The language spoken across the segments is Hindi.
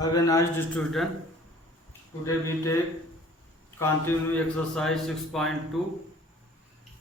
Have a nice student. Today we take continue exercise 6.2.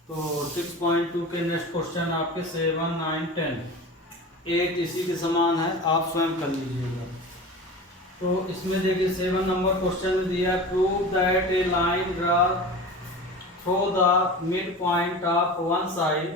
तो 6.2 के नेक्स्ट क्वेश्चन आपके 7, 9, 10, 8 इसी के समान है, आप स्वयं कर लीजिएगा। तो इसमें देखिए 7 नंबर क्वेश्चन में दिया prove that a line draw through the mid point of one side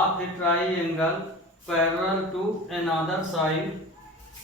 of a triangle parallel to another side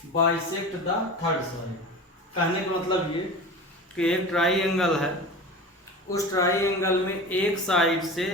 bisect the third side. कहने का मतलब ये कि एक ट्राइंगल है, उस ट्राइंगल में एक साइड से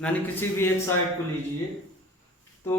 यानी किसी भी एक साइड को लीजिए, तो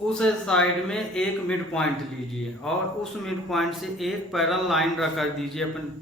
उस साइड में एक मिड पॉइंट लीजिए और उस मिड पॉइंट से एक पैरेलल लाइन ड्रा कर दीजिए अपन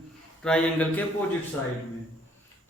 ट्राइंगल के अपोजिट साइड में।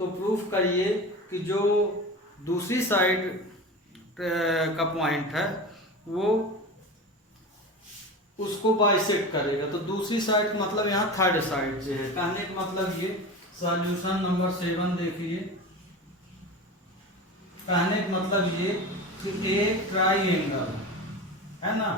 तो प्रूफ करिए कि जो दूसरी साइड का पॉइंट है वो उसको बाइसेक्ट करेगा। तो दूसरी साइड का मतलब यहाँ थर्ड साइड से है। कहने का मतलब ये सॉल्यूशन नंबर 7 देखिए। कहने का मतलब ये कि एक ट्राइंगल है ना।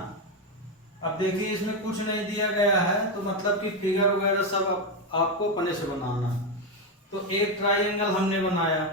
अब देखिए इसमें कुछ नहीं दिया गया है, तो मतलब कि फिगर वगैरह सब आपको अपने से बनाना। तो एक ट्राइंगल हमने बनाया,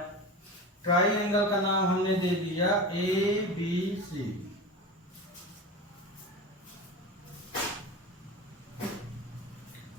ट्राइंगल का नाम हमने दे दिया ABC।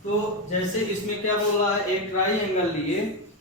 तो जैसे इसमें क्या बोल रहा है, एक ट्राइंगल लिए,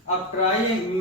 अब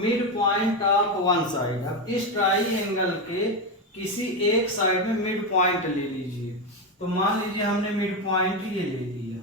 mid point of one side, अब इस ट्राइंगल के किसी एक साइड में मिड पॉइंट ले लीजिए। तो मान लीजिए हमने मिड पॉइंट ये ले लिया,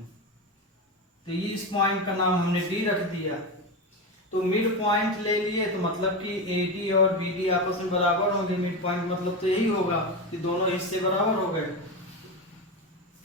तो ये इस पॉइंट का नाम हमने D रख दिया। तो मिड पॉइंट ले लिए तो मतलब कि AD और BD आपस में बराबर होंगे। मिड पॉइंट मतलब तो यही होगा कि दोनों हिस्से बराबर हो गए।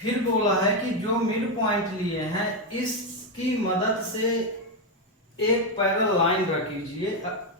फिर बोला है कि जो मिड पॉइंट लिए हैं इसकी मदद से एक पैरेलल लाइन ड्रा कीजिए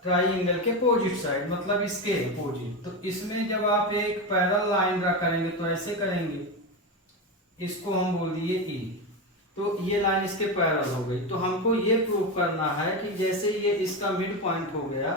ट्राइंगल के अपोजिट साइड, मतलब इसके अपोजिट। तो इसमें जब आप एक पैरेलल लाइन ड्रा करेंगे तो ऐसे करेंगे, इसको हम बोल दिए E, तो ये लाइन इसके पैरेलल हो गई। तो हमको ये प्रूव करना है कि जैसे ये इसका मिड पॉइंट हो गया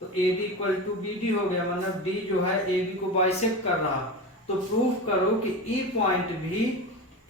तो AD इक्वल टू BD हो गया, मतलब D जो है AB को बाइसेक्ट कर रहा। तो प्रूफ करो कि E पॉइंट भी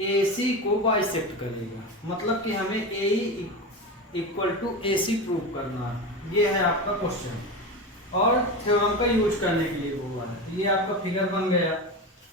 AC को बाइसेक्ट करेगा, मतलब कि हमें AE equal to AC proof करना है। ये है आपका क्वेश्चन और थ्योरम का यूज करने के लिए बोला है। ये आपका फिगर बन गया।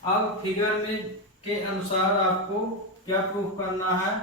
अब फिगर में के अनुसार आपको क्या प्रूफ करना है,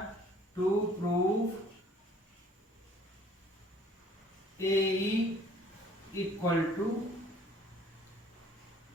to proof AE equal to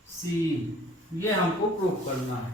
C, ये हमको प्रूफ करना है।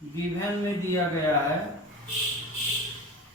गिवन में दिया गया है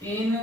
in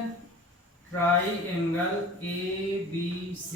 triangle ABC,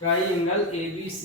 triangle ABC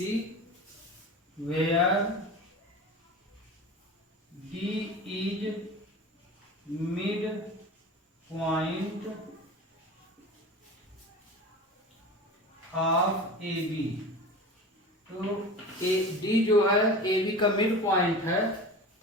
where D is mid point of AB। तो D जो है AB का मिड पॉइंट है,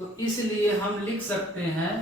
तो इसलिए हम लिख सकते हैं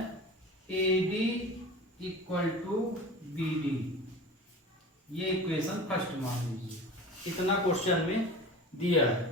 AD इक्वल टू BD। ये इक्वेशन फर्स्ट मान लीजिए। इतना क्वेश्चन में दिया है।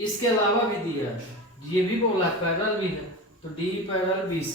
इसके अलावा भी दिया है, ये भी बोला पैरेलल भी है, तो D parallel BC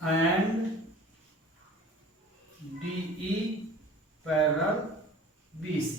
and DE parallel BC।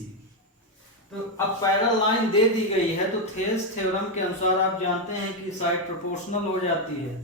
तो अब पैरेलल लाइन दे दी गई है, तो थेल्स थ्योरम के अनुसार आप जानते हैं कि साइड प्रोपोर्शनल हो जाती है।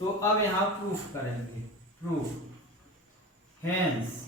तो अब यहां प्रूफ करेंगे, proof hence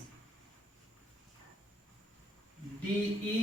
DE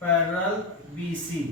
parallel BC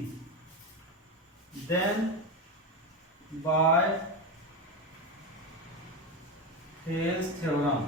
then by Thales theorem.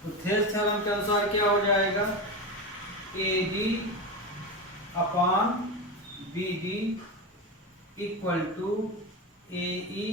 तो थेल्स थ्योरम के अनुसार क्या हो जाएगा, AD upon BD equal to AE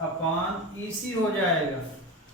upon EC हो जाएगा।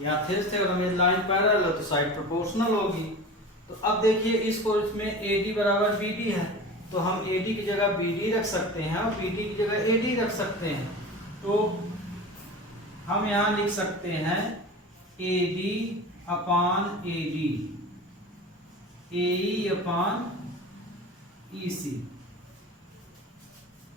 यहाँ थेल्स थ्योरम में लाइन पैरेलल है तो साइड प्रोपोर्शनल होगी। तो अब देखिए इसको, इसमें AD बराबर BD है, तो हम AD की जगह BD रख सकते हैं और BD की जगह AD रख सकते हैं। तो हम यहाँ लिख सकते हैं AD upon AD, AE upon EC।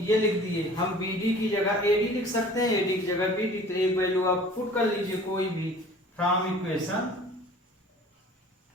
ये लिख दिए हम, BD की जगह AD लिख सकते हैं, AD की जगह BD, तो एक वैल्यू आप पुट कर लीजिए कोई भी फ्रॉम इक्वेशन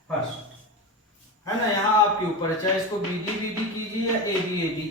फर्स्ट, है ना। यहाँ आपके ऊपर है, चाहे इसको BD कीजिए या AD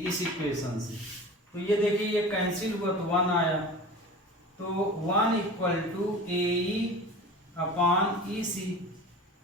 इस इक्वेशन से। तो ये देखिए ये कैंसिल हुआ तो 1 आया, तो 1 equal to AE upon EC,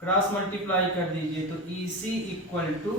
cross multiply कर दीजिए तो EC इक्वल टू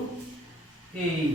AE,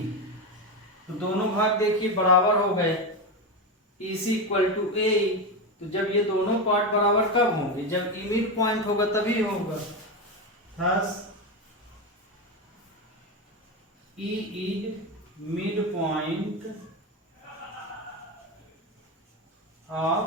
तो दोनों भाग देखिए बराबर हो गए, EC इक्वल टू AE। तो जब ये दोनों पार्ट बराबर कब होंगे, जब E मिड पॉइंट होगा तभी होगा। Thus E is mid point of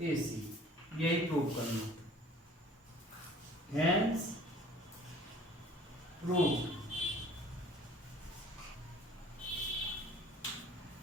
AC, यही प्रूव करना, हेंस प्रूव।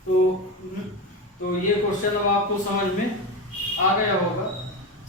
तो ये क्वेश्चन अब आपको समझ में आ गया होगा।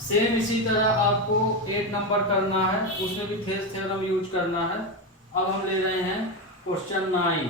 सेम इसी तरह आपको 8 नंबर करना है, उसमें भी थेस थ्योरम यूज करना है। अब हम ले रहे हैं क्वेश्चन 9।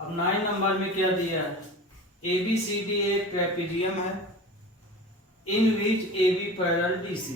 अब 9 नंबर में क्या दिया है, ABCD एक ट्रेपेजियम है, इन विच AB पैरेलल DC,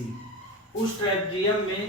उस ट्रेपेजियम में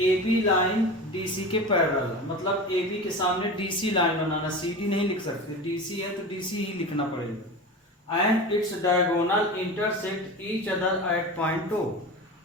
AB लाइन DC के पैरेलल, मतलब AB के सामने DC लाइन बनाना, CD नहीं लिख सकते, DC है तो DC ही लिखना पड़ेगा। And its diagonal intersect each other at point O,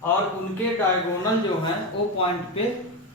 और उनके डायगोनल जो हैं वो पॉइंट पे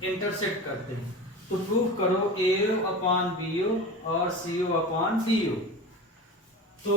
इंटरसेक्ट करते हैं। तो प्रूव करो AO अपॉन BO और CO अपॉन DO। तो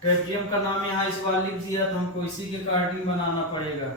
ट्रेपेजियम का नाम यहाँ इस बार लिख दिया, तो हमको इसी के अकॉर्डिंग बनाना पड़ेगा।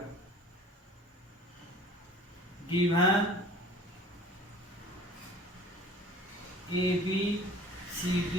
Given ABCD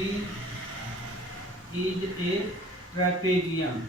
is a trapezium,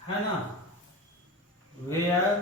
है ना, वेयर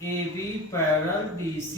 AB पैरेलल DC,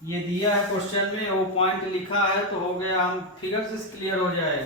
ये दिया है क्वेश्चन में, वो पॉइंट लिखा है तो हो गया, हम फिगर से क्लियर हो जाए।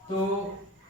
तो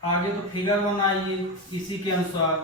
आगे तो फिगर बनाइए इसी के अनुसार।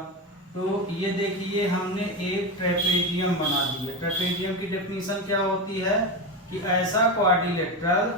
तो ये देखिए हमने एक ट्रेपेजियम बना दिया। ट्रेपेजियम की डेफिनेशन क्या होती है कि ऐसा क्वाड्रिलेटरल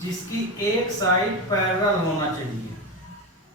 जिसकी एक साइड पैरेलल होना चाहिए,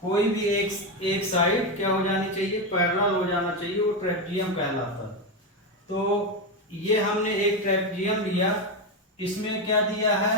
कोई भी एक साइड क्या हो जानी चाहिए, पैरेलल हो जाना चाहिए, वो ट्रेपेजियम कहलाता है। तो ये हमने एक ट्रेपेजियम लिया, इसमें क्या दिया है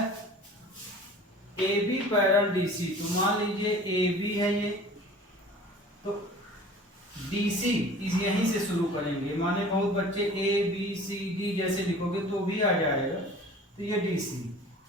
AB पैरेलल DC, तो मान लीजिए AB है ये, तो DC इस यहीं से शुरू करेंगे, माने बहुत बच्चे ABCD जैसे लिखोगे तो भी आ जाएगा, तो ये DC,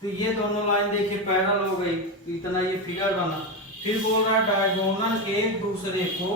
तो ये दोनों लाइन देखिए पैरेलल हो गई, तो इतना ये फिगर बना। फिर बोल रहा है डायगोनल एक दूसरे को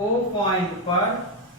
O पॉइंट पर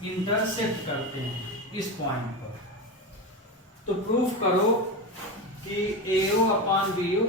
इंटरसेक्ट करते हैं, इस पॉइंट पर। तो प्रूफ करो कि AO upon BO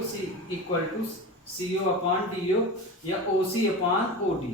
equal to CO upon DO या OC अपॉन OD।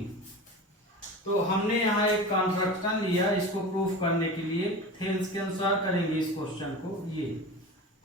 तो हमने यहाँ एक कंस्ट्रक्शन लिया इसको प्रूफ करने के लिए, थेल्स के अनुसार करेंगे इस क्वेश्चन को। ये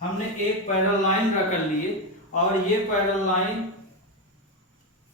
हमने एक पैरेलल लाइन रख लिए, और ये पैरेलल लाइन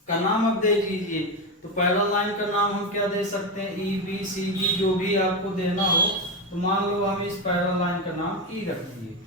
का नाम अब दे दीजिए। तो पैरेलल लाइन का नाम हम क्या दे सकते हैं, EBCD, जो भी आपको देना हो। तो मान लो हम इस पैरेलल लाइन का नाम E रख दिए।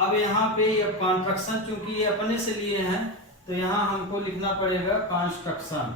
अब यहाँ पे अब कंस्ट्रक्शन चूंकि ये अपने से लिए हैं, तो यहाँ हमको लिखना पड़ेगा कंस्ट्रक्शन।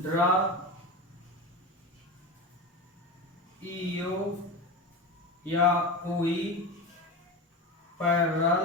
ड्रा EO या OE parallel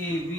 AB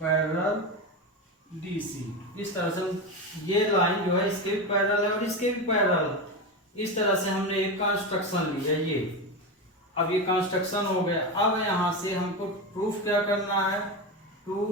parallel DC। इस तरह से ये लाइन जो है इसके भी पैरेलल है और इसके भी पैरेलल है। इस तरह से हमने एक कंस्ट्रक्शन लिया ये। अब ये कंस्ट्रक्शन हो गया। अब यहाँ से हमको प्रूफ क्या करना है, टू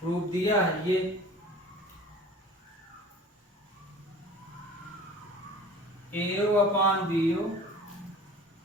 प्रूफ दिया है ये AO अपॉन BO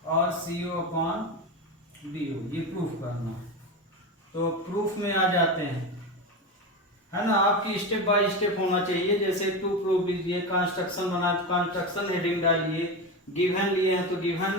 और CO अपॉन BO, ये प्रूफ करना। तो प्रूफ में आ जाते हैं, है ना। आपकी स्टेप बाय स्टेप होना चाहिए। जैसे टू प्रूफ लीजिए, कंस्ट्रक्शन बना तो कंस्ट्रक्शन हेडिंग डालिए, गिवन लिए हैं तो गिवन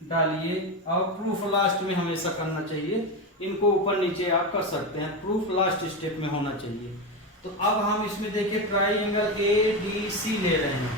डालिए और प्रूफ लास्ट में हमेशा करना चाहिए। इनको ऊपर नीचे आप कर सकते हैं, प्रूफ लास्ट स्टेप में होना चाहिए। तो अब हम इसमें देखिए ट्राइंगल ADC ले रहे हैं।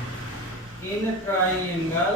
इन ट्राइंगल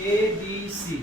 ADC,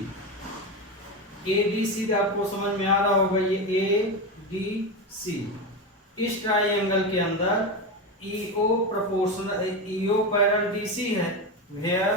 ADC आपको समझ में आ रहा होगा, ये ADC। इस ट्राइंगल के अंदर EO proportional, EO parallel DC है, वेयर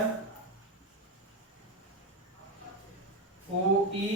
OE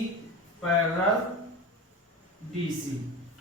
पैरेलल DC।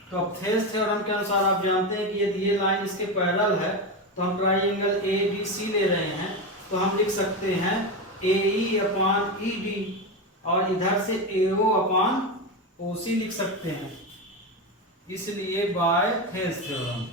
तो अब थेल्स थ्योरम के अनुसार आप जानते हैं कि यदि ये लाइन इसके पैरेलल है तो हम ट्राइंगल ABC ले रहे हैं, तो हम लिख सकते हैं AE अपॉन ED और इधर से AO अपॉन OC लिख सकते हैं, इसलिए by Thales theorem.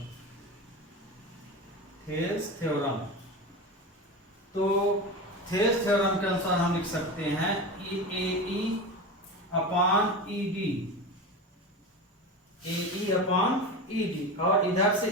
Thales theorem, तो थेल्स थ्योरम के अनुसार हम लिख सकते हैं AE upon ED, AE upon ED और इधर से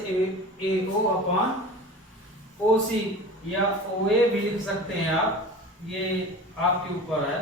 AO अपॉन OC या OA भी लिख सकते हैं आप, ये आपके ऊपर है,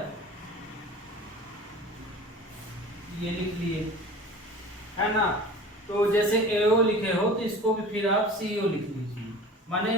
ये लिख लिए, है ना। तो जैसे AO लिखे हो तो इसको भी फिर आप CO लिख लीजिए, माने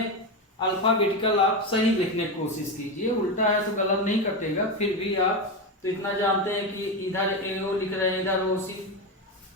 अल्फाबेटिकल आप सही लिखने की कोशिश कीजिए, उल्टा है तो गलत नहीं कटेगा। फिर भी आप तो इतना जानते हैं कि इधर AO लिख रहे हैं, इधर OC,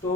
तो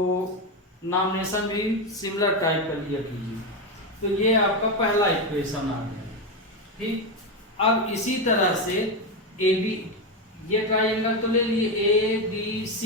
नॉमिनेशन भी सिमिलर टाइप का लिया कीजिए। तो ये आपका पहला इक्वेशन आ गया, ठीक। अब इसी तरह से AB, ये ट्राइंगल तो ले लिए ADC।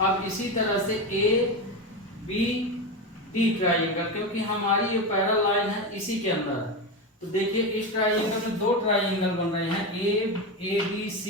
अब इसी तरह से ABD ट्राइंगल, क्योंकि हमारी ये पैरेलल लाइन है इसी के अंदर है, तो देखिए इस ट्राइंगल में दो ट्राइंगल बन रहे हैं ABC,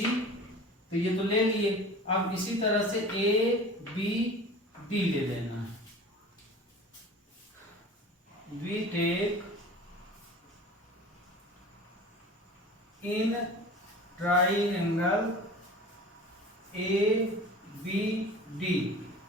तो ये तो ले लिए। अब इसी तरह से ABD ले लेना है। We take in triangle ABD,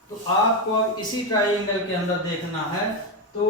तो आपको अब इसी ट्राइंगल के अंदर देखना है, तो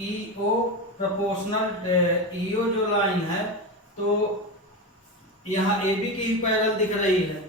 EO प्रोपोर्शनल, EO जो लाइन है तो यहाँ AB की ही पैरेलल दिख रही है,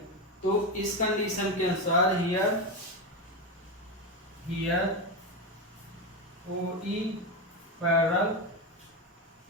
तो इस कंडीशन के अनुसार हियर OE पैरेलल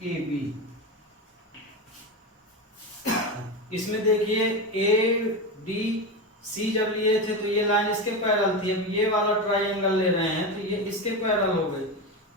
AB। इसमें देखिए ADC जब लिए थे तो ये लाइन इसके पैरेलल थी, अब ये वाला ट्राइंगल ले रहे हैं तो ये इसके पैरेलल हो गई,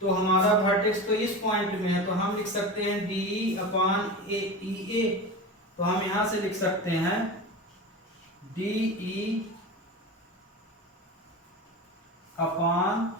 तो हमारा वर्टेक्स तो इस पॉइंट में है, तो हम लिख सकते हैं DE अपॉन EA, तो हम यहां से लिख सकते हैं DE अपॉन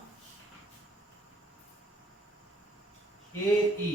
AE,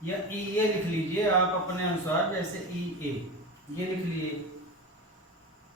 या EA लिख लीजिए आप अपने अनुसार, जैसे EA ये लिख लिए,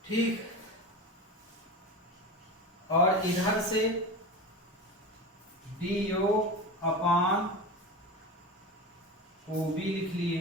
ठीक। और इधर से DO अपॉन OB लिख लिए।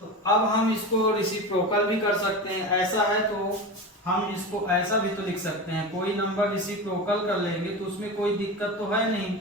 तो अब हम इसको रेसिप्रोकल भी कर सकते हैं, ऐसा है तो हम इसको ऐसा भी तो लिख सकते हैं, कोई नंबर रेसिप्रोकल कर लेंगे तो उसमें कोई दिक्कत तो है नहीं।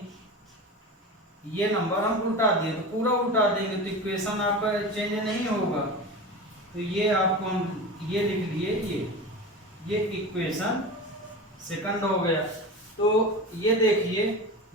ये नंबर हम उल्टा दिए तो पूरा उल्टा देंगे तो इक्वेशन आपका चेंज नहीं होगा, तो ये आपको हम ये लिख लिए, ये इक्वेशन सेकंड हो गया। तो ये देखिए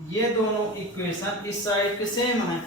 ये दोनों इक्वेशन इस साइड के सेम हैं,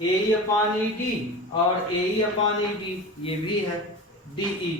AE अपॉन ED और AE अपॉन ED, ये भी है DE।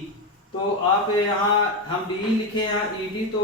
तो आप यहाँ हम DE लिखे, यहाँ ED, तो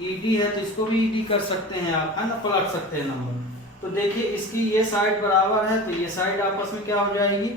ED है तो इसको भी ED कर सकते हैं आप, है ना, पलट सकते हैं नंबर। तो देखिए इसकी ये साइड बराबर है तो ये साइड आपस में क्या हो जाएगी,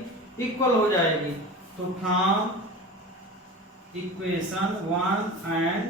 इक्वल हो जाएगी। तो from equation 1 and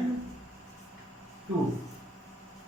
2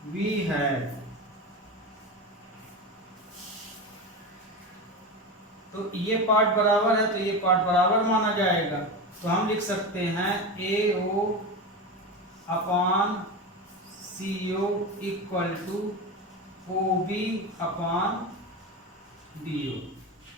we have, तो ये पार्ट बराबर है तो ये पार्ट बराबर माना जाएगा, तो हम लिख सकते हैं AO upon CO equal to OB upon DO।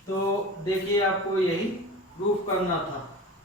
तो देखिए आपको यही प्रूफ करना था,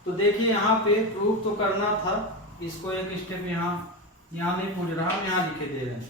तो देखिए यहाँ पे प्रूफ तो करना था, इसको एक स्टेप यहाँ नहीं पूछ रहा, हम यहाँ लिखे दे रहे हैं,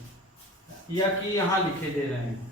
या कि यहाँ लिखे दे रहे हैं।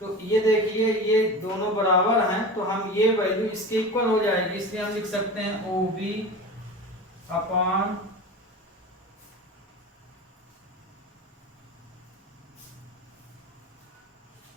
तो ये देखिए ये दोनों बराबर हैं, तो हम ये वैल्यू इसके इक्वल हो जाएगी, इसलिए हम लिख सकते हैं OB upon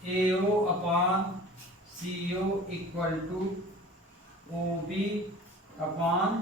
AO upon CO equal to OB upon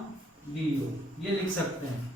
BO, ये लिख सकते हैं।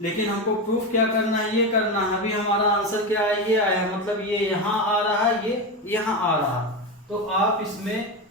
लेकिन हमको प्रूफ क्या करना है, ये करना है। अभी हमारा आंसर क्या है, ये आया, मतलब ये यहाँ आ रहा है, ये यहाँ आ रहा। तो आप इसमें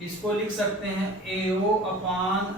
इसको लिख सकते हैं AO upon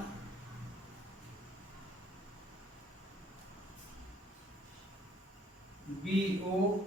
BO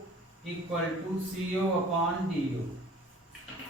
equal to CO upon DO,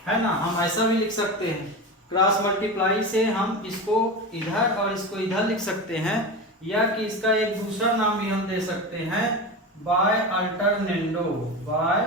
है ना। हम ऐसा भी लिख सकते हैं, क्रॉस मल्टीप्लाई से हम इसको इधर और इसको इधर लिख सकते हैं, या कि इसका एक दूसरा नाम भी हम दे सकते हैं, by alternendo, by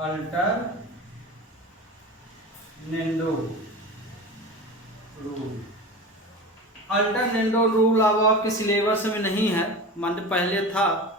alternendo rule. Alternendo rule अब आपके सिलेबस में नहीं है, मान पहले था।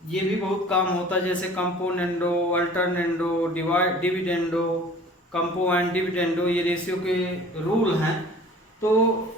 ये भी बहुत काम होता है, जैसे componendo, alternendo, dividendo, कंपो and dividendo, ये रेशियो के रूल हैं। तो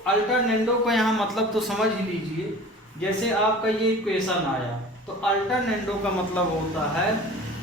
अल्टरनेंडो का यहाँ मतलब तो समझ ही लीजिए। जैसे आपका ये इक्वेशन आया, तो अल्टरनेंडो का मतलब होता है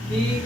कि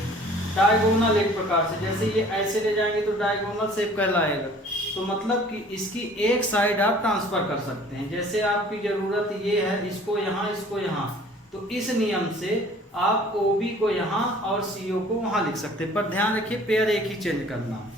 डायगोनल, एक प्रकार से जैसे ये ऐसे ले जाएंगे तो डायगोनल शेप कहलाएगा। तो मतलब कि इसकी एक साइड आप ट्रांसफर कर सकते हैं। जैसे आपकी ज़रूरत ये है, इसको यहाँ, इसको यहाँ, तो इस नियम से आप OB को यहाँ और CO को वहाँ लिख सकते हैं। पर ध्यान रखिए, पेयर एक ही चेंज करना।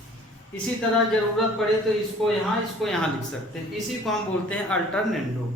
इसी तरह जरूरत पड़े तो इसको यहाँ, इसको यहाँ लिख सकते हैं। इसी को हम बोलते हैं अल्टरनेंडो।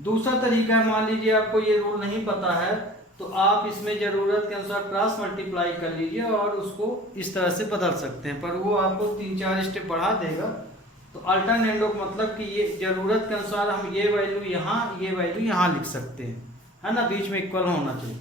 दूसरा तरीका है, मान लीजिए आपको ये रूल नहीं पता है, तो आप इसमें ज़रूरत के अनुसार क्रॉस मल्टीप्लाई कर लीजिए और उसको इस तरह से बदल सकते हैं, पर वो आपको 3-4 स्टेप बढ़ा देगा। तो अल्टरनेंडो का मतलब कि ये ज़रूरत के अनुसार हम ये वैल्यू यहाँ, ये वैल्यू यहाँ लिख सकते हैं, है ना, बीच में इक्वल होना चाहिए।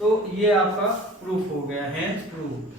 तो ये आपका प्रूफ हो गया है, प्रूफ।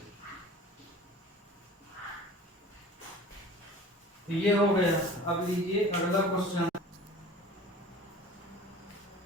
तो ये हो गया। अब लीजिए अगला क्वेश्चन।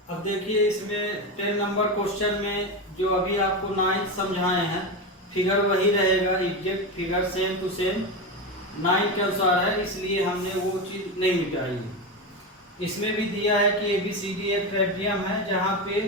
अब देखिए इसमें 10 नंबर क्वेश्चन में जो अभी आपको 9 समझाए हैं, फिगर वही रहेगा, exact figure same to same 9 के अनुसार है, इसलिए हमने वो चीज़ नहीं मिटाई। इसमें भी दिया है कि ABCD एक ट्रेपियम है, जहाँ पे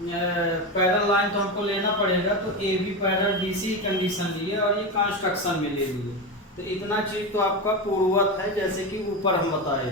पैरल लाइन तो हमको लेना पड़ेगा, तो AB पैरल DC कंडीशन लिए और ये कंस्ट्रक्शन में ले लिए। तो इतना चीज़ तो आपका पूर्ववत है, जैसे कि ऊपर हम बताए।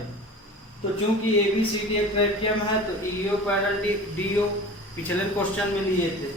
तो चूंकि ABCD एक ट्रेपियम है, तो EO पैरल DO पिछले क्वेश्चन में लिए थे।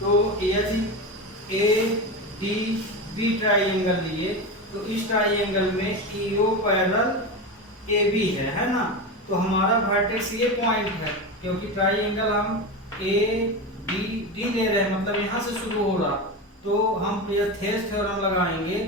तो ADB ट्राइंगल लिए, तो इस ट्राइंगल में EO पैरल AB है ना। तो हमारा वर्टेक्स ये पॉइंट है, क्योंकि ट्राइंगल हम ADD ले रहे हैं, मतलब यहाँ से शुरू हो रहा। तो हम थेस थ्योरम लगाएंगे,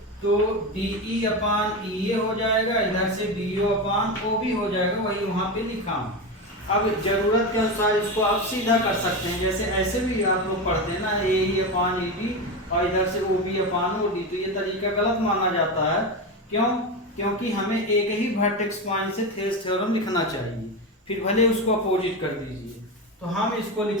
तो DE अपान EA हो जाएगा, इधर से DO अपान OB हो जाएगा, वही वहाँ पे लिखा। अब जरूरत के अनुसार इसको आप सीधा कर सकते हैं, जैसे ऐसे भी आप लोग पढ़ते हैं ना, AE अपान EB और इधर से OB अपान OD। तो ये तरीका गलत माना जाता है। क्यों? क्योंकि हमें एक ही वर्टेक्स पॉइंट से थेस थ्योरम लिखना चाहिए, फिर भले उसको अपोजिट कर दीजिए। तो हम इसको लिख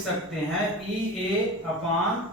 सकते हैं EA upon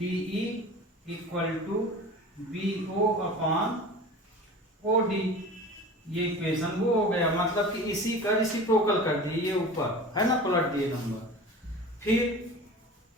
DE equal to BO upon OD। ये इक्वेशन वो हो गया, मतलब कि इसी का रेसिप्रोकल कर दिए, ये ऊपर है ना, पलट दिए नंबर। फिर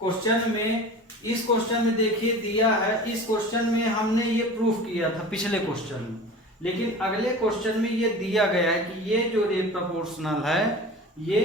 क्वेश्चन में, इस क्वेश्चन में देखिए दिया है, इस क्वेश्चन में हमने ये प्रूफ किया था पिछले क्वेश्चन में, लेकिन अगले क्वेश्चन में ये दिया गया है कि ये जो रे प्रोपोर्शनल है, ये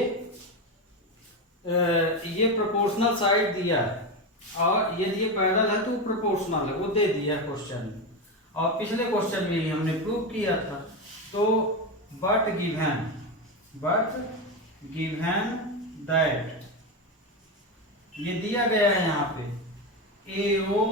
प्रोपोर्शनल साइड दिया है, और यदि ये पैरेलल है तो प्रोपोर्शनल है, वो दे दिया है क्वेश्चन में। और पिछले क्वेश्चन में ही हमने प्रूव किया था। तो बट गिवन दैट, ये दिया गया है यहाँ पे AO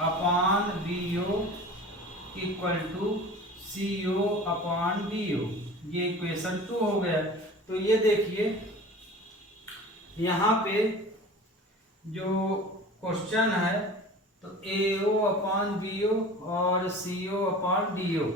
upon BO equal to CO upon DO, ये इक्वेशन 2 हो गया। तो ये देखिए यहाँ पे जो क्वेश्चन है, तो AO अपान BO और CO अपान DO,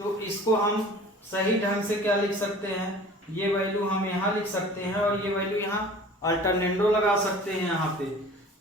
तो इसको हम सही ढंग से क्या लिख सकते हैं, ये वैल्यू हम यहाँ लिख सकते हैं और ये वैल्यू यहाँ अल्टरनेंडो लगा सकते हैं यहाँ पे।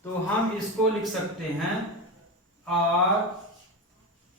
तो हम इसको लिख सकते हैं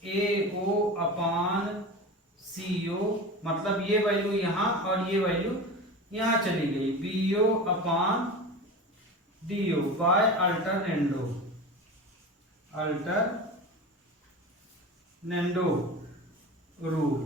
RAO अपान CO, मतलब ये वैल्यू यहाँ और ये वैल्यू यहाँ चली गई, BO upon DO by alternendo rule.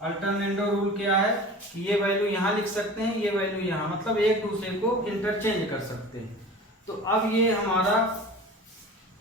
Alternendo rule क्या है कि ये वैल्यू यहाँ लिख सकते हैं, ये वैल्यू यहाँ, मतलब एक दूसरे को इंटरचेंज कर सकते हैं। तो अब ये हमारा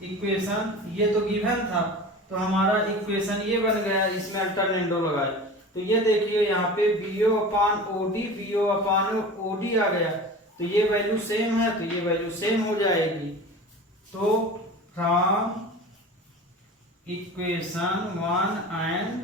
इक्वेशन, ये तो गिवन था, तो हमारा इक्वेशन ये बन गया, इसमें अल्टरनेंडो लगाए। तो ये देखिए यहाँ पे BO upon OD, BO upon OD आ गया, तो ये वैल्यू सेम है, तो ये वैल्यू सेम हो जाएगी। तो फ्रॉम इक्वेशन 1 एंड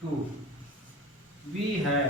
2 V है,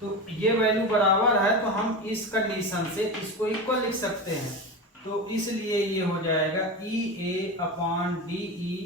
तो ये वैल्यू बराबर है, तो हम इस कंडीशन से इसको इक्वल लिख सकते हैं। तो इसलिए ये हो जाएगा EA upon DE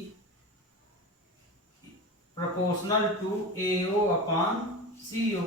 proportional to AO upon CO।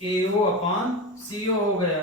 AO upon CO हो गया,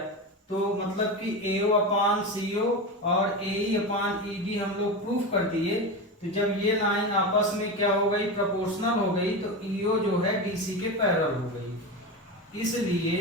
तो मतलब कि AO अपॉन CO और AE अपॉन ED हम लोग प्रूफ कर दिए। तो जब ये लाइन आपस में क्या हो गई, प्रोपोर्शनल हो गई, तो EO जो है DC के पैरेलल हो गई, इसलिए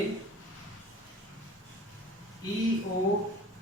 EO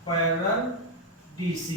पैरेलल DC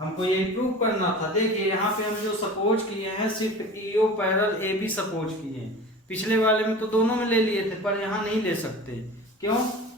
हमको ये प्रूव करना था। देखिए यहाँ पे हम जो सपोज किए हैं सिर्फ EO पैरेलल AB सपोज किए हैं, पिछले वाले में तो दोनों में ले लिए थे, पर यहाँ नहीं ले सकते। क्यों?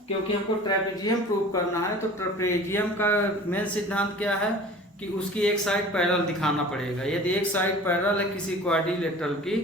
क्योंकि हमको ट्रेपेजियम प्रूव करना है। तो ट्रेपेजियम का मेन सिद्धांत क्या है कि उसकी एक साइड पैरेलल दिखाना पड़ेगा। यदि एक साइड पैरेलल है किसी क्वाड्रिलेटरल की,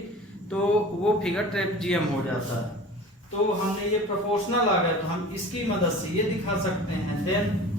तो वो फिगर ट्रेपेजियम हो जाता है। तो हमने ये प्रोपोर्शनल आ गया, तो हम इसकी मदद से ये दिखा सकते हैं। देन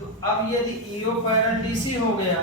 तो अब यदि EO पैरेलल DC हो गया,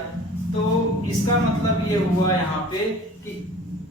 तो इसका मतलब ये हुआ यहाँ पे कि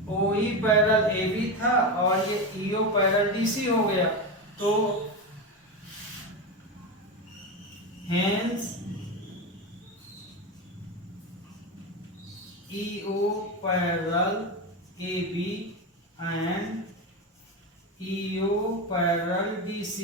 OE पैरेलल AB था और ये EO पैरेलल DC हो गया, तो hence EO parallel AB and EO parallel DC,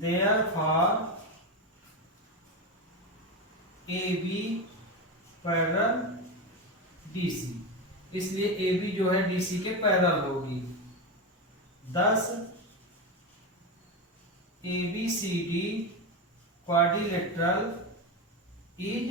therefore AB parallel DC, इसलिए AB जो है DC के पैरेलल होगी। thus ABCD quadrilateral is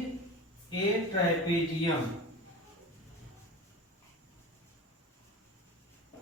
a trapezium।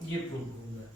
ये प्रूव हो गया।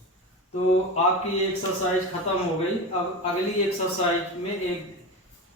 तो आपकी एक्सरसाइज खत्म हो गई। अब अगली एक्सरसाइज में एक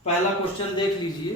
पहला क्वेश्चन देख लीजिए।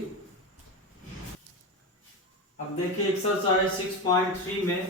अब देखिए एक्सरसाइज 6.3 में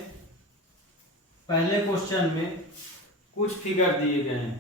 पहले क्वेश्चन में कुछ फिगर दिए गए हैं।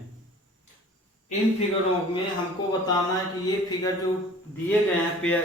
इन फिगरों में हमको बताना है कि ये फिगर जो दिए गए हैं पेयर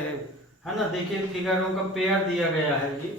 है ना, देखिए फिगरों का पेयर दिया गया है ये।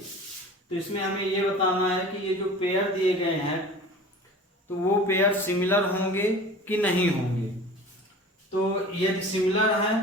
तो इसमें हमें ये बताना है कि ये जो पेयर दिए गए हैं तो वो पेयर सिमिलर होंगे कि नहीं होंगे। तो यदि सिमिलर हैं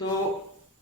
तो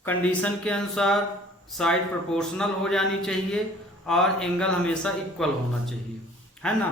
कंडीशन के अनुसार साइड प्रोपोर्शनल हो जानी चाहिए और एंगल हमेशा इक्वल होना चाहिए, है ना।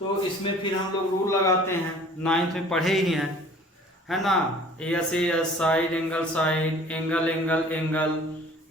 तो इसमें फिर हम लोग रूल लगाते हैं, 9th में पढ़े ही हैं, है ना। एस साइड एंगल एंगल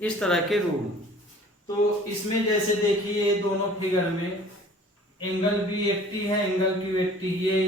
इस तरह के रूल। तो इसमें जैसे देखिए दोनों फिगर में एंगल भी 80 है, एंगल क्यू 80 ये।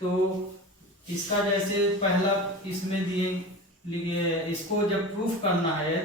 तो इसका जैसे पहला इसमें दिए इसको जब प्रूफ करना है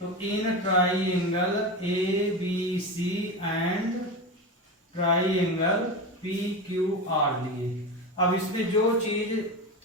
तो in triangle ABC and triangle PQR लिए। अब इसमें जो चीज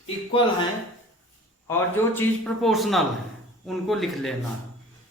इक्वल है और जो चीज प्रोपोर्शनल है उनको लिख लेना।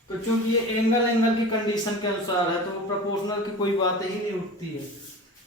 तो चूंकि ये एंगल की कंडीशन के अनुसार है तो प्रोपोर्शनल की कोई बात ही नहीं उठती है।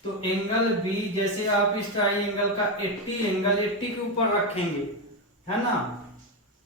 तो एंगल B जैसे आप इस ट्राइएंगल का 80 एंगल 80 के ऊपर रखेंगे, है ना,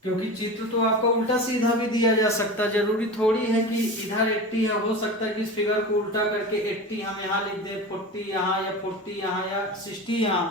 क्योंकि चित्र तो आपका उल्टा सीधा भी दिया जा सकता है। जरूरी थोड़ी है कि इधर 80 है, हो सकता है कि इस फिगर को उल्टा करके 80 हम यहाँ लिख दें, 40 यहाँ या 40 यहाँ या 60 यहाँ।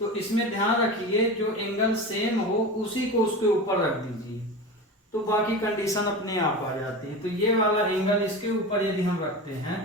तो इसमें ध्यान रखिए जो एंगल सेम हो उसी को उसके ऊपर रख दीजिए, तो बाकी कंडीशन अपने आप आ जाती है। तो ये वाला एंगल इसके ऊपर यदि हम रखते हैं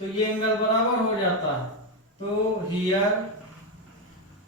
तो ये एंगल बराबर हो जाता है। तो here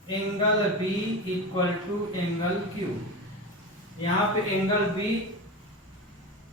angle B equal to angle Q, यहाँ पे एंगल B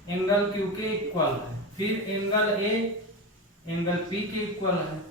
एंगल Q के इक्वल है। फिर एंगल ए एंगल पी के इक्वल है,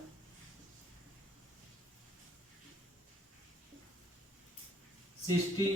सिक्सटी।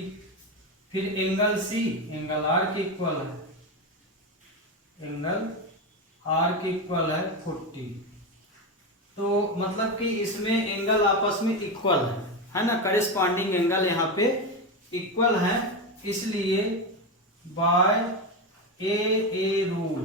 फिर एंगल सी एंगल आर के इक्वल है, एंगल आर के इक्वल है 40। तो मतलब कि इसमें एंगल आपस में इक्वल है ना, करेस्पॉन्डिंग एंगल यहाँ पे इक्वल है, इसलिए बाय ए रूल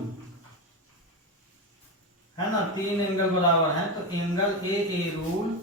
है ना, तीन एंगल बराबर हैं, तो एंगल ए रूल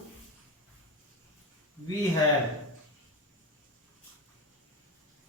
वी है।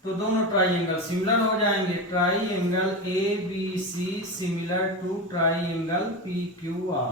तो दोनों ट्राइंगल सिमिलर हो जाएंगे, triangle A B C similar to triangle P Q R.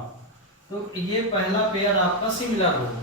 तो ये पहला पेयर आपका सिमिलर होगा।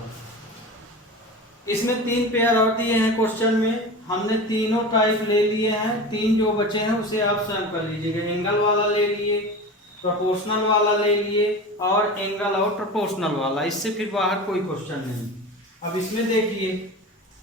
इसमें तीन पेयर और दिए हैं क्वेश्चन में, हमने तीनों टाइप ले लिए हैं, तीन जो बचे हैं उसे आप स्वयं कर लीजिएगा। एंगल वाला ले लिए, प्रोपोर्शनल वाला ले लिए और एंगल और प्रोपोर्शनल वाला, इससे फिर बाहर कोई क्वेश्चन नहीं। अब इसमें देखिए,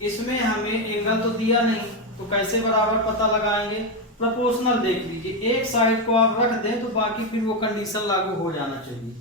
इसमें हमें एंगल तो दिया नहीं, तो कैसे बराबर पता लगाएंगे? प्रोपोर्शनल देख लीजिए, एक साइड को आप रख दें तो बाकी फिर वो कंडीशन लागू हो जाना चाहिए।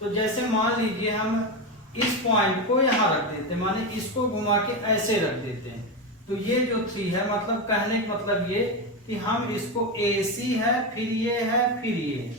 तो जैसे मान लीजिए हम इस पॉइंट को यहाँ रख देते हैं, माने इसको घुमा के ऐसे रख देते हैं, तो ये जो 3 है, मतलब कहने का मतलब ये कि हम इसको AC है, फिर ये है, फिर ये है।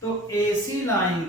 तो AC लाइन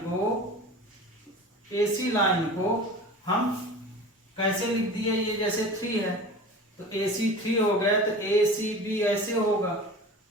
को हम कैसे लिख दिए, ये जैसे 3 है तो AC 3 हो गया, तो ACB ऐसे होगा,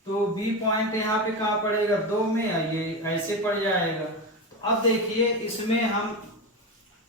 तो B पॉइंट यहाँ पे कहाँ पड़ेगा, 2 में, ये ऐसे पड़ जाएगा। तो अब देखिए इसमें हम,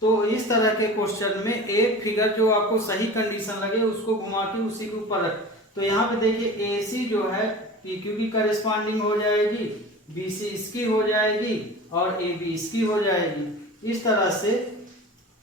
तो इस तरह के क्वेश्चन में एक फिगर जो आपको सही कंडीशन लगे उसको घुमा के उसी के ऊपर रख। तो यहाँ पे देखिए AC जो है PQ की करेस्पॉन्डिंग हो जाएगी, BC इसकी हो जाएगी और AB इसकी हो जाएगी। इस तरह से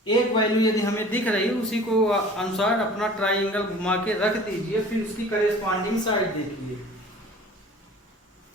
एक वैल्यू यदि हमें दिख रही है उसी को अनुसार अपना ट्राइंगल घुमा के रख दीजिए, फिर उसकी करेस्पॉन्डिंग साइड देखिए,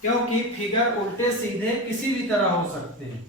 क्योंकि फिगर उल्टे सीधे किसी भी तरह हो सकते हैं,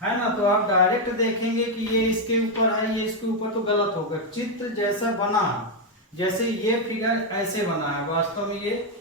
है ना। तो आप डायरेक्ट देखेंगे कि ये इसके ऊपर है, ये इसके ऊपर, तो गलत होगा। चित्र जैसा बना है, जैसे ये फिगर ऐसे बना है, वास्तव में ये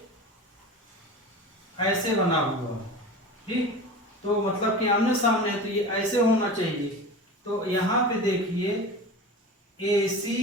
ऐसे बना हुआ, ठीक, तो मतलब कि आमने सामने है, तो ये ऐसे होना चाहिए। तो यहाँ पे देखिए AC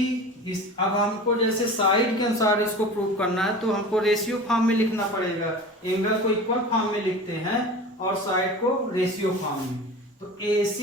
अब हमको जैसे साइड के अनुसार इसको प्रूव करना है, तो हमको रेशियो फॉर्म में लिखना पड़ेगा। एंगल को इक्वल फॉर्म में लिखते हैं और साइड को रेशियो फॉर्म में। तो AC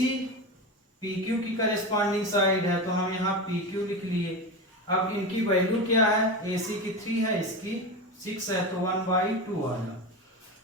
PQ की करेस्पॉन्डिंग साइड है, तो हम यहाँ PQ लिख लिए। अब इनकी वैल्यू क्या है, AC की 3 है, इसकी 6 है, तो 1/2 आया।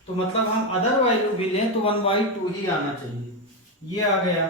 तो मतलब हम अदर वैल्यू भी लें तो 1/2 ही आना चाहिए, ये आ गया।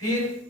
फिर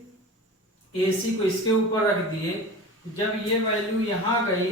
AC को इसके ऊपर रख दिए, जब ये वैल्यू यहाँ गई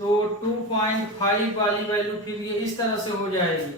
तो 2.5 वाली वैल्यू फिर ये इस तरह से हो जाएगी।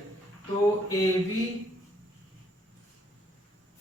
तो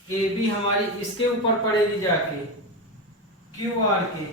AB हमारी इसके ऊपर पड़ेगी जाके QR के,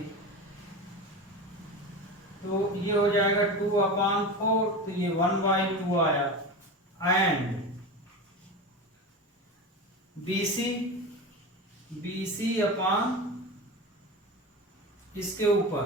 तो ये हो जाएगा 2/4, तो ये 1/2 आया। एंड BC अपॉन इसके ऊपर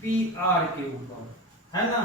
PR के ऊपर, है ना।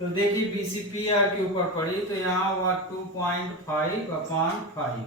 तो देखिए BC PR के ऊपर पड़ी, तो यहाँ हुआ 2.5/5।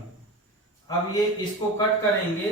अब ये इसको कट करेंगे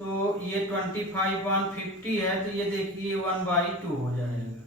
तो ये 25/50 है, तो ये देखिए 1/2 हो जाएगा।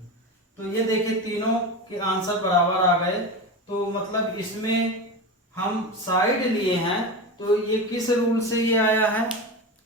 तो ये देखिए तीनों के आंसर बराबर आ गए। तो मतलब इसमें हम साइड लिए हैं, तो ये किस रूल से ये आया है,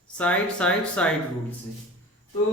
साइड रूल से। तो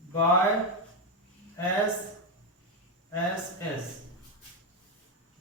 बाय SSS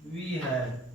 वी है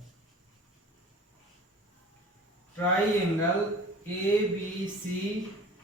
triangle ABC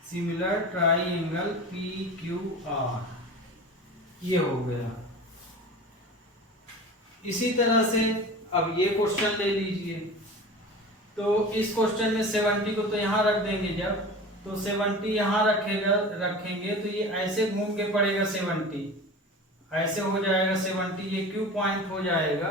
similar triangle PQR, ये हो गया। इसी तरह से अब ये क्वेश्चन ले लीजिए, तो इस क्वेश्चन में 70 को तो यहाँ रख देंगे, जब तो 70 यहाँ रखेंगे तो ये ऐसे घूम के पड़ेगा, 70 ऐसे हो जाएगा, 70 ये Q पॉइंट हो जाएगा।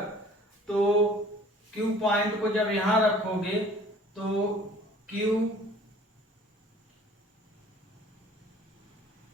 तो Q पॉइंट को जब यहाँ रखोगे तो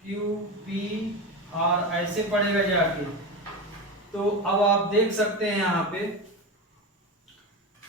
QPR ऐसे पड़ेगा जाके। तो अब आप देख सकते हैं यहाँ पे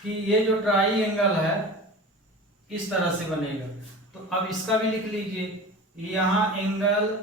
कि ये जो ट्राइंगल है इस तरह से बनेगा। तो अब इसका भी लिख लीजिए, यहाँ angle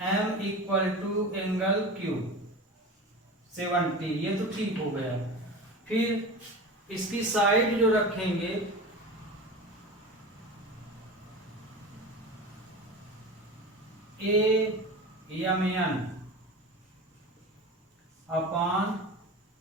M equal to angle Q 70, ये तो ठीक हो गया। फिर इसकी साइड जो रखेंगे AMN अपान,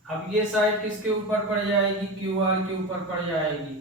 अब ये साइड किसके ऊपर पड़ जाएगी, QR के ऊपर पड़ जाएगी,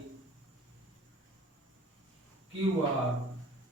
QR,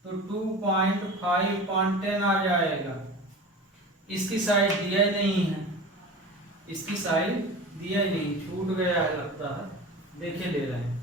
तो 2.5/10 आ जाएगा। इसकी साइड दिया ही नहीं है, इसकी साइड दिया ही नहीं, छूट गया है लगता है, देखे ले रहे हैं।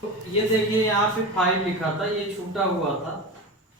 तो ये देखिए यहाँ पे 5 लिखा था, ये छूटा हुआ था,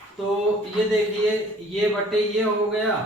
तो ये देखिए ये बटे ये हो गया,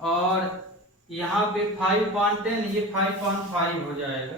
और यहाँ पे 5/10, ये 5.5 हो जाएगा।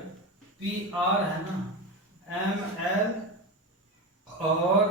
PR है ना, ML और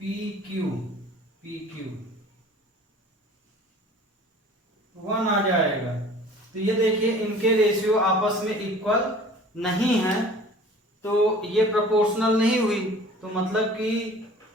PQ 1 आ जाएगा। तो ये देखिए इनके रेशियो आपस में इक्वल नहीं है, तो ये प्रोपोर्शनल नहीं हुई, तो मतलब कि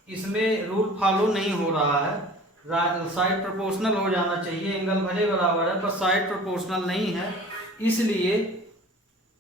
इसमें रूल फॉलो नहीं हो रहा है। साइड प्रोपोर्शनल हो जाना चाहिए, एंगल भले बराबर है पर साइड प्रोपोर्शनल नहीं है, इसलिए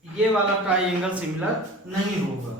ये वाला ट्राइंगल सिमिलर नहीं होगा।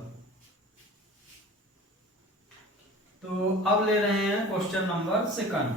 तो अब ले रहे हैं क्वेश्चन नंबर 2।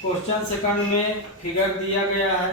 क्वेश्चन सेकंड में फिगर दिया गया है,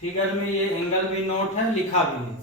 फिगर में ये एंगल भी नोट है, लिखा भी है।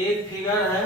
एक फिगर है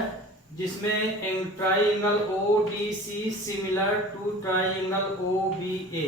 जिसमें triangle ODC similar to triangle OBA,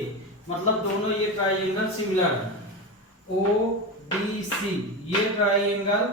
मतलब दोनों ये ट्राइंगल सिमिलर है। ODC ये ट्राइंगल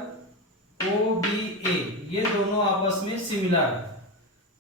OBA ये दोनों आपस में सिमिलर है।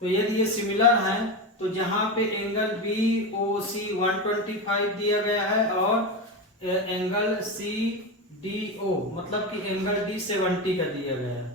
तो यदि ये सिमिलर हैं तो जहां पे एंगल BOC 125 दिया गया है और एंगल CDO मतलब कि एंगल D 70 का दिया गया है,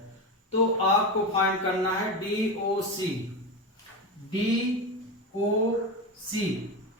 तो आपको फाइंड करना है DOC।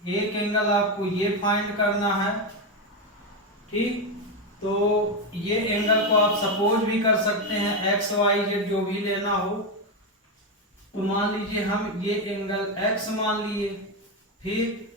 एक एंगल आपको ये फाइंड करना है, ठीक। तो ये एंगल को आप सपोज भी कर सकते हैं, XYZ जो भी लेना हो। तो मान लीजिए हम ये एंगल X मान लिए, फिर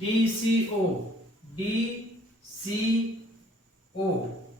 DCO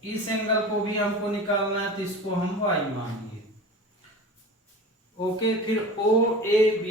इस एंगल को भी हमको निकालना है, तो इसको हम Y मान लिए। ओके, फिर OAB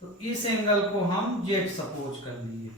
तो इस एंगल को हम Z सपोज कर लिए।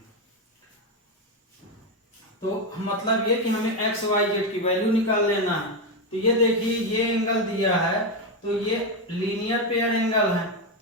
तो मतलब ये कि हमें XYZ की वैल्यू निकाल लेना है। तो ये देखिए ये एंगल दिया है, तो ये लीनियर पेयर एंगल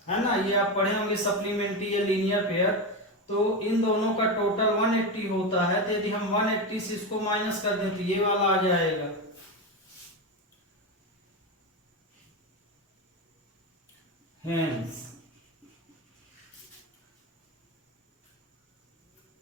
है ना, ये आप पढ़े होंगे सप्लीमेंट्री या लीनियर पेयर। तो इन दोनों का टोटल 180 होता है, तो यदि हम 180 से इसको माइनस कर दें तो ये वाला आ जाएगा। हेंस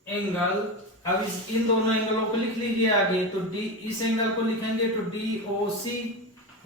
एंगल, अब इन दोनों एंगलों को लिख लीजिए आगे। तो डी, इस एंगल को लिखेंगे तो DOC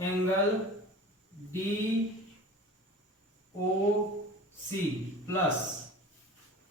एंगल DOC प्लस,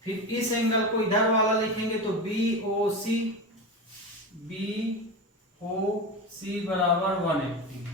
फिर इस एंगल को इधर वाला लिखेंगे तो BOC बराबर 180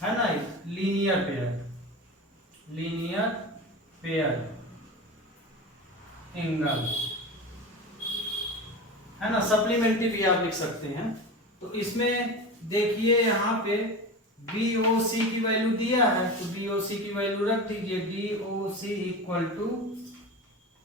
है ना, लीनियर पेयर एंगल है ना, सप्लीमेंट्री भी आप लिख सकते हैं। तो इसमें देखिए यहाँ पे BOC की वैल्यू दिया है, तो BOC की वैल्यू रख दीजिए। DOC equal to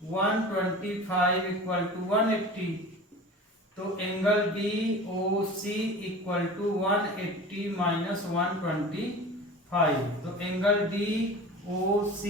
125 equal to 180, तो angle DOC equal to 180 minus 125, तो एंगल DOC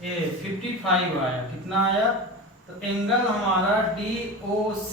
55 आया। कितना आया? तो एंगल हमारा DOC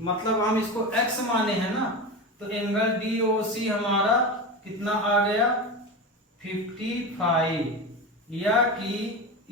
मतलब हम इसको x माने हैं ना, तो एंगल DOC हमारा कितना आ गया 55, या कि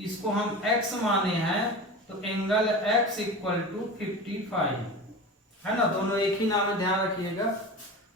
इसको हम x माने हैं तो एंगल x इक्वल टू 55 है ना, दोनों एक ही नाम है, ध्यान रखिएगा।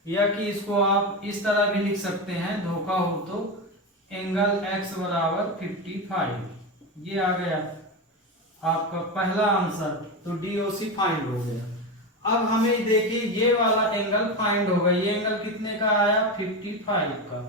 या कि इसको आप इस तरह भी लिख सकते हैं, धोखा हो तो, एंगल x बराबर 55। ये आ गया आपका पहला आंसर। तो DOC फाइंड हो गया। अब हमें देखिए ये वाला एंगल फाइंड होगा। ये एंगल कितने का आया? 55 का।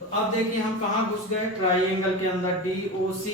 तो अब देखिए हम कहाँ घुस गए? ट्राइंगल के अंदर, DOC।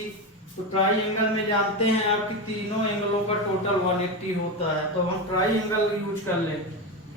तो ट्राइंगल में जानते हैं आपकी तीनों एंगलों का टोटल 180 होता है। तो हम ट्राइंगल यूज कर ले,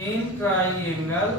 इन ट्राइंगल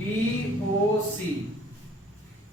DOC।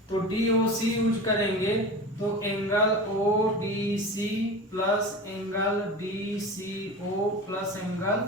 तो DOC यूज करेंगे तो angle ODC plus angle DCO plus angle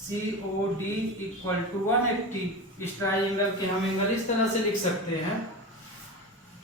COD equal to 180। इस ट्राइंगल के हम एंगल इस तरह से लिख सकते हैं,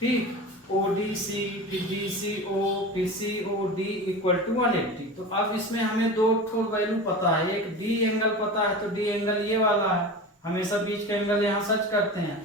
ठीक। ODC फिर DCO फिर COD इक्वल टू 180। तो अब इसमें हमें दो ठो वैल्यू पता है, एक D एंगल पता है, तो D एंगल ये वाला है, हमेशा बीच का एंगल यहाँ सर्च करते हैं।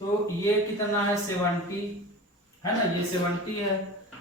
तो ये कितना है? 70 है ना, ये 70 है।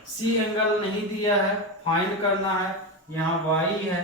C एंगल नहीं दिया है, फाइंड करना है, यहाँ Y है।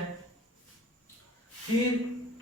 फिर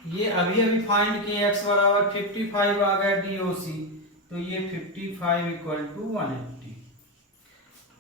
ये अभी अभी फाइंड किए, x बराबर 55 आ गया DOC। तो ये 55 इक्वल टू 180।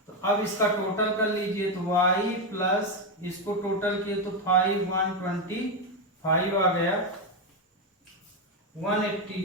तो अब इसका टोटल कर लीजिए, तो y प्लस इसको टोटल किए तो 5 125 आ गया 180।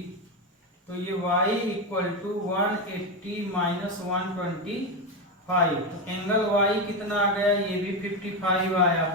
तो ये y इक्वल टू 180 माइनस 125। तो एंगल y कितना आ गया? ये भी 55 आया,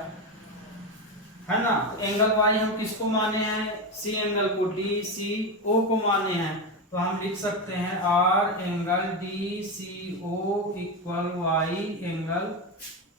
है ना। तो एंगल y हम किसको माने हैं? C एंगल को, DCO को माने हैं। तो हम लिख सकते हैं R angle DCO equal y angle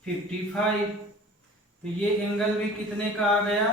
55। तो ये एंगल भी कितने का आ गया?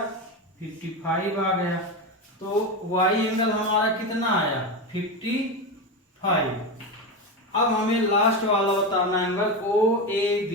55 आ गया। तो y एंगल हमारा कितना आया? 55। अब हमें लास्ट वाला बताना है, एंगल OAB।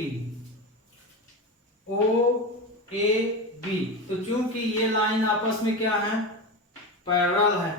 OAB, तो चूंकि ये लाइन आपस में क्या है? पैरेलल है।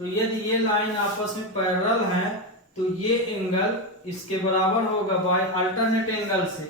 तो यदि ये लाइन आपस में पैरेलल है तो ये एंगल इसके बराबर होगा बाय अल्टरनेट एंगल से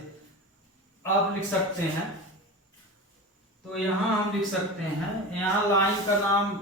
आप लिख सकते हैं। तो यहां हम लिख सकते हैं, यहां लाइन का नाम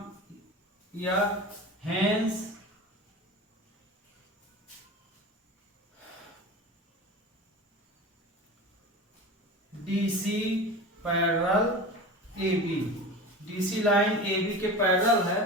या hence DC parallel AB। DC line AB के पैरेलल है,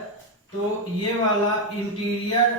तो ये वाला इंटीरियर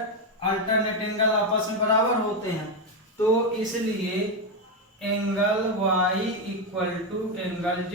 अल्टरनेट एंगल आपस में बराबर होते हैं। तो इसलिए angle y equal to angle z,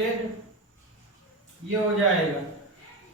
ये हो जाएगा।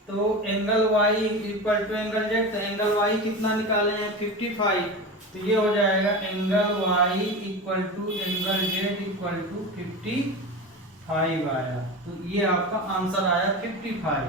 तो angle y equal to angle z, तो एंगल y कितना निकाले हैं? 55। तो ये हो जाएगा angle y equal to angle z equal to 55 आया। तो ये आपका आंसर आया 55।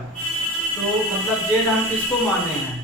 तो मतलब z हम किसको माने हैं?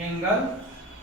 एंगल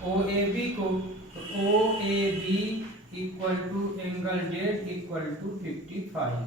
OAB को। तो OAB equal to angle z equal to 55।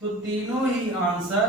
तो तीनों ही आंसर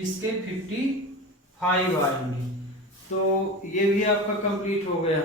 इसके 55 आएंगे। तो ये भी आपका कंप्लीट हो गया।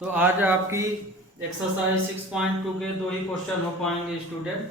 तो आज आपकी एक्सरसाइज 6.2 के 2 ही क्वेश्चन हो पाएंगे स्टूडेंट,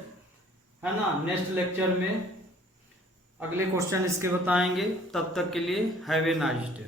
है ना। नेक्स्ट लेक्चर में अगले क्वेश्चन इसके बताएंगे। तब तक के लिए हैव ए नाइस डे।